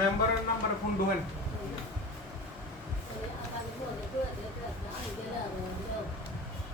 মেম্বারের নাম্বারে ফোন ঢোকেন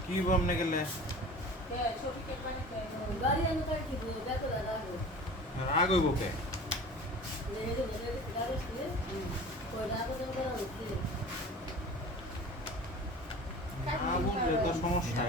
কি বমনে গেলে আগে বকে সমস্যা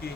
কি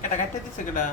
কেটা কাটতে দিছে কেটা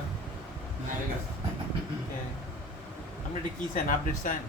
আপনি এটা কি চান আপডেট চান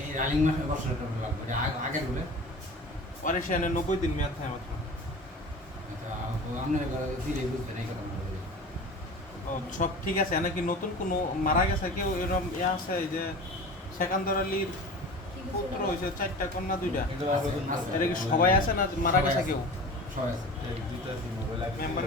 এই রানিং মাসের বছরটা লাগবে আগের বলে অনেক সেখানে 90 দিন মেয়াদ থাকে মাত্র আপনার ধীরে বুঝবেন এই কথা সব ঠিক আছে নাকি নতুন কোনো মারা গেছে কেউ এরকম আছে যে সেকান্দর আলীর পুত্র হয়েছে 4টা কন্যা 2টা এটা কি সবাই আছে না মারা গেছে কেউ সবাই আছে মেম্বার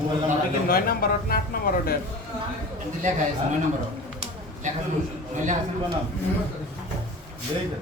মোবাইল 9 নাম্বার ওট না 8 নাম্বার ওটের লেখা আছে 9 নম্বর লেখা আছে লেখা আছে নাম দেই দে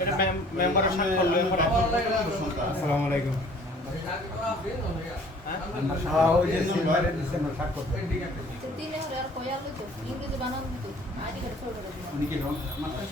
এটা মেম্বারের স্বাক্ষর লয়ে পড়া আসসালামু আলাইকুম হ্যাঁ ওই যে নম্বরে দিছে না স্বাক্ষর তিনে হরে আর কয়া লইতো ইংরেজি বানান দিতো আইডি কার্ড ছোট করে উনি কি রং মাত্রা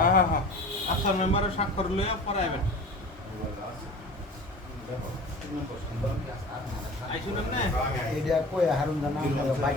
হ্যাঁ হ্যাঁ হ্যাঁ আচ্ছা মেম্বারের স্বাক্ষর লয়ে পড়াইবেন আইসুলেন না এটা কই হারুন জানা বাইক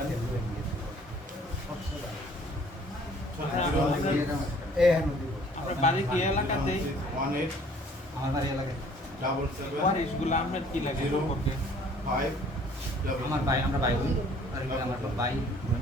এ হানু দিব আপনার বাড়ি কি এলাকাতে আমার বাড়ি এলাকায় ওয়ারিশগুলো আপনার কি লাগে সম্পর্কে আমার ভাই আমরা ভাই বোন আর আমার ভাই বোন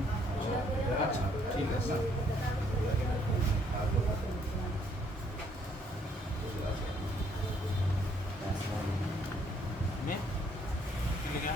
আচ্ছা ঠিক আছে মে কি লাগা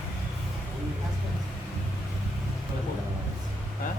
হ্যাঁ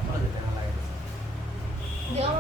দেও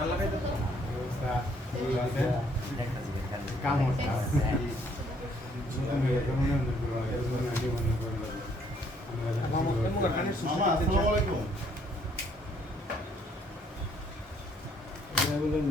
কাম হচ্ছে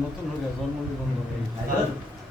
নতুন হয়ে জন্ম নিবন্ধন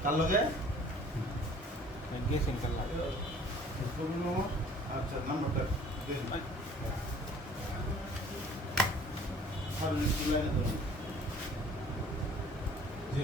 কার লগে গেছেন কাল লাগে আচ্ছা নাম্বারটা দেন আর লাইনে ধরুন 019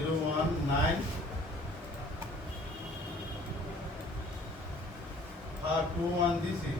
21 দিছি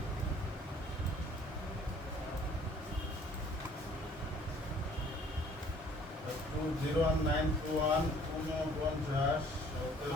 01921 49 17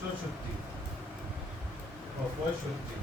64 ও 65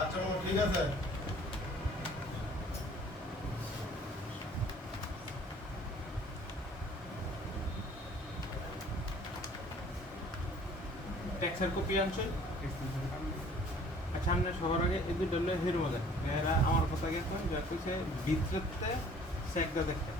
আচ্ছা ঠিক আছে ট্যাক্সের কপি আনছেন আচ্ছা আমরা সবার আগে এই দুটো হলো হের মজা এরা আমার কথা কে কয় যে কইছে ভিতরতে চেকটা দেখতে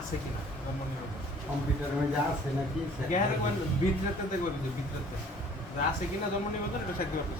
আছে কিনা জন্ম নিবন্ধন কম্পিউটার মধ্যে আছে নাকি গেহারে কোন ভিতরতে দেখব ভিতরতে আছে কিনা জন্ম নিবন্ধন এটা চেক করতে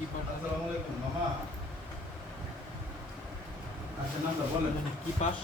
কি কথা আসসালামু আলাইকুম মামা আচ্ছা নামটা বলেন কি পাস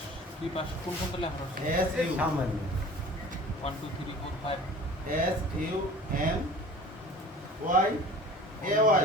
কোন কোন লেখা আছে এস ইউ সামান্য 1 2 3 4 5 S U M Y A Y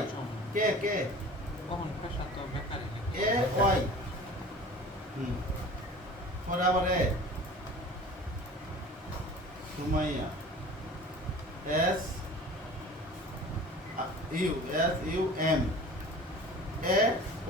কে কে কখন পেশা তো বেকারি এ ওয়াই পরে আবার এ Sumaiya S U M A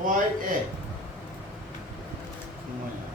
Y A Sumaiya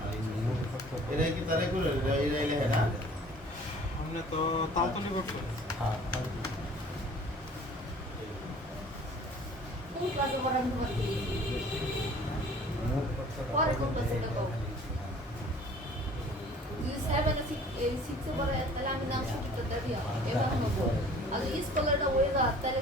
এটা কি তারে করে এটা লেখা না हमने तो ताल तो नहीं करते হ্যাঁ কোন ক্লাসে পড়ান তোমার পরে কোন ক্লাসে দেখো যদি 7 6 পরে তাহলে আমি নাম সঠিকটা দিই এবার হবো আর স্কুলেরটা ওয়েদা তাহলে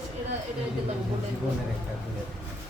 এটা দিতে হবে জীবনের একটা দিলে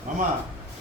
মামা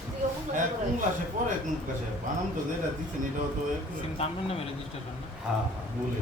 তুই কোন হ্যাঁ ক্লাসে কোন পড়াস ক্লাসে পড়ে কোন ক্লাসে বানাম তো যেটা দিচ্ছেন এটাও তো একটু सिम तामन ना मेरे रजिस्ट्रेशन ना হ্যাঁ বলে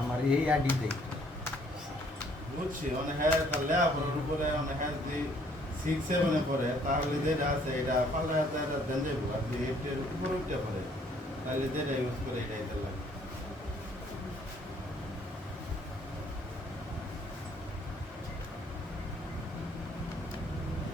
আমার এই আইডি দেই বুঝছি অনেক হ্যাঁ তার লেখাপড়ার উপরে অনেক হ্যাঁ যদি 6 7 পড়ে তাহলে যেটা আছে এটা পাল্লা হাতে এটা দেন যাইব আর যদি 8 এর উপরে উঠে পড়ে তাহলে যেটা ইউজ করে এটাই দেন লাগে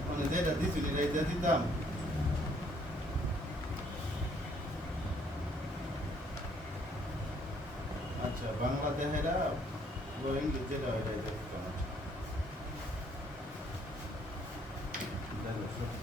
মানে যেটা দিছিল এটা দিতাম আচ্ছা বাংলাদেশ এটা ইংলিশ যেটা এটা দিতাম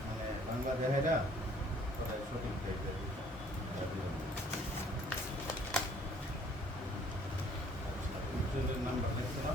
মানে বাংলাদেশ এটা ওটা সঠিক এটা উচ্চের নাম্বার লিখতে না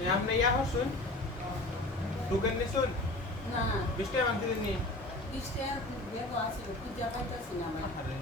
ये हमने या हो सुन टोकन नहीं सुन না बिस्टे मांगते नहीं বৃষ্টি আর বেগ আছে পূজা পাইতেছি না আমার अरे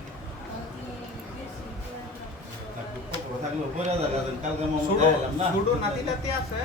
কথা গুলো পড়া যাবে কালকে মামা सुडो দেখালাম না सुडो नाती लाती আছে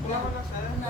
পুরা মানা আছে না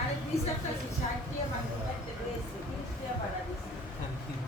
আরে 20 একটা 60 টিয়া বাংলা পাইতে দিয়েছে 30 টিয়া বাড়া দিয়েছে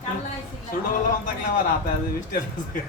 কামলা আইছিল सुडो वाला हम तक लेवा आता है बिस्टे আছে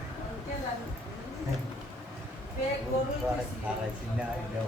বেগ গরু দিছি খারাইছি না এটা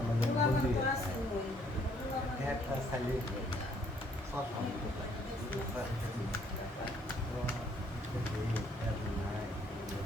আমাদের পুরা বলি তো আছে নই একটা সাইলে সব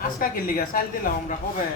আজকা কি লিগা সাইল দিলাম আমরা কবে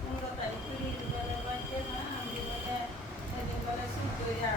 পনেরো তারিখ বলে বাড়তে না আমি বলে সেদিন বলে সুতোয়া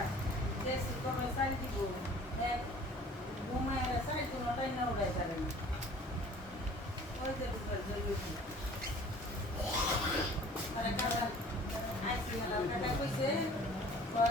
দেশি কবে সাইল দিব এক ঘুমায় সাইল তো নটাই না উড়াই পারে না ওই যে বুঝবার জন্য আরে কাকা আইসি না কাকা কইছে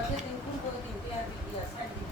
সেদিন কোন কোন দিন টিয়া দিয়া সাইল দিব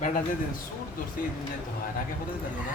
বেটা দে দিন সুর তো সেই দিন যাইতো হয় আগে হতে দিল না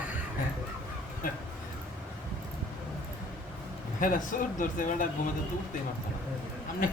বেটা সুর ধরছে বেটা ঘুমাতে তো উঠতেই পারত না আপনি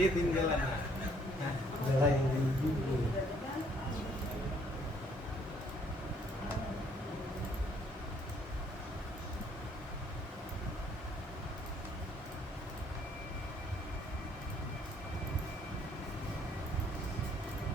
এই দিন গেলেন না হ্যাঁ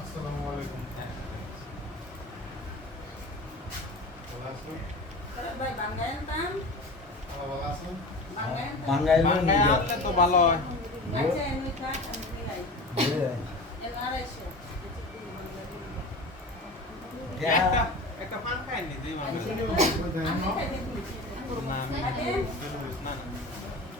আসসালামু আলাইকুম ভালো আছেন আরে ভাই বাঙ্গাইন তাম ভালো আছেন বাঙ্গাইন বাঙালি বাংলায় আনলে তো ভালো হয় আচ্ছা এমনি থাক আমি মিলাই এর আড়াইশো একটা একটা পান খাই নি দিই মানে আমি খাই দেখি না আমি না না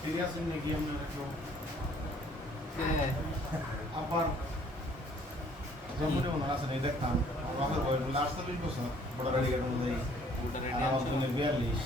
ঠিক আছে নাকি আমরা একটু হ্যাঁ আবার জম্মুরে মনে আছে না দেখতাম আমাদের বয়স হলো 48 বছর বড় গাড়ি গাড়ি অনুযায়ী ওটা রেডি আমার আছে জন্য 42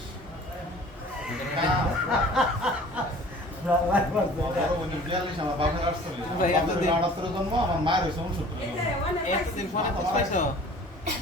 আমার বাপের 48 ভাই, বাপের এতদিন- 78 জন্ম আমার মায়ের হয়েছে 69 এই যে ওনে এতদিন ফোনে তো পাইছো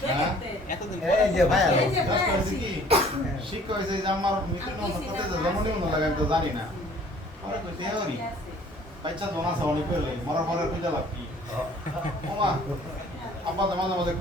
দেখতে এতদিন এই যে ভাই এই যে ভাই আছি শিক্ষা হয়েছে যে আমার মিটিং জন্ম নিবন্ধন লাগে আমি তো জানি না পরে কইতে হরি বাচ্চা দোনা সাউনি পেলে মরার পরে পূজা লাভ কি ওমা আব্বা তো মাঝে মাঝে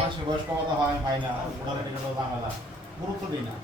মাসে বয়স্ক কথা হয় আমি পাই না ওটা রেডি করে ঝামেলা গুরুত্ব দিই না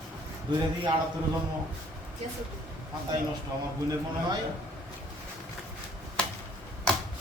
2078 জন্ম মাথায় নষ্ট আমার বোনের মনে হয়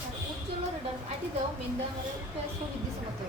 আর উজ্জ্বলের এটা আইটি দাও মিন্দা আমার একটা ছবি দিছে মতো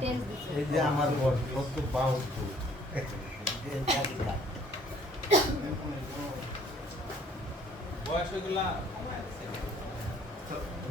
টেক্সট দিছে এই যে আমার বর 70-72 বয়স হইগুলা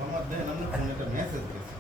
আমার দেন আমি ফোনে একটা মেসেজ দিয়েছি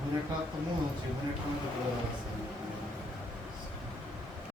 বোনেরটা তো মনে হচ্ছে বোনেরটা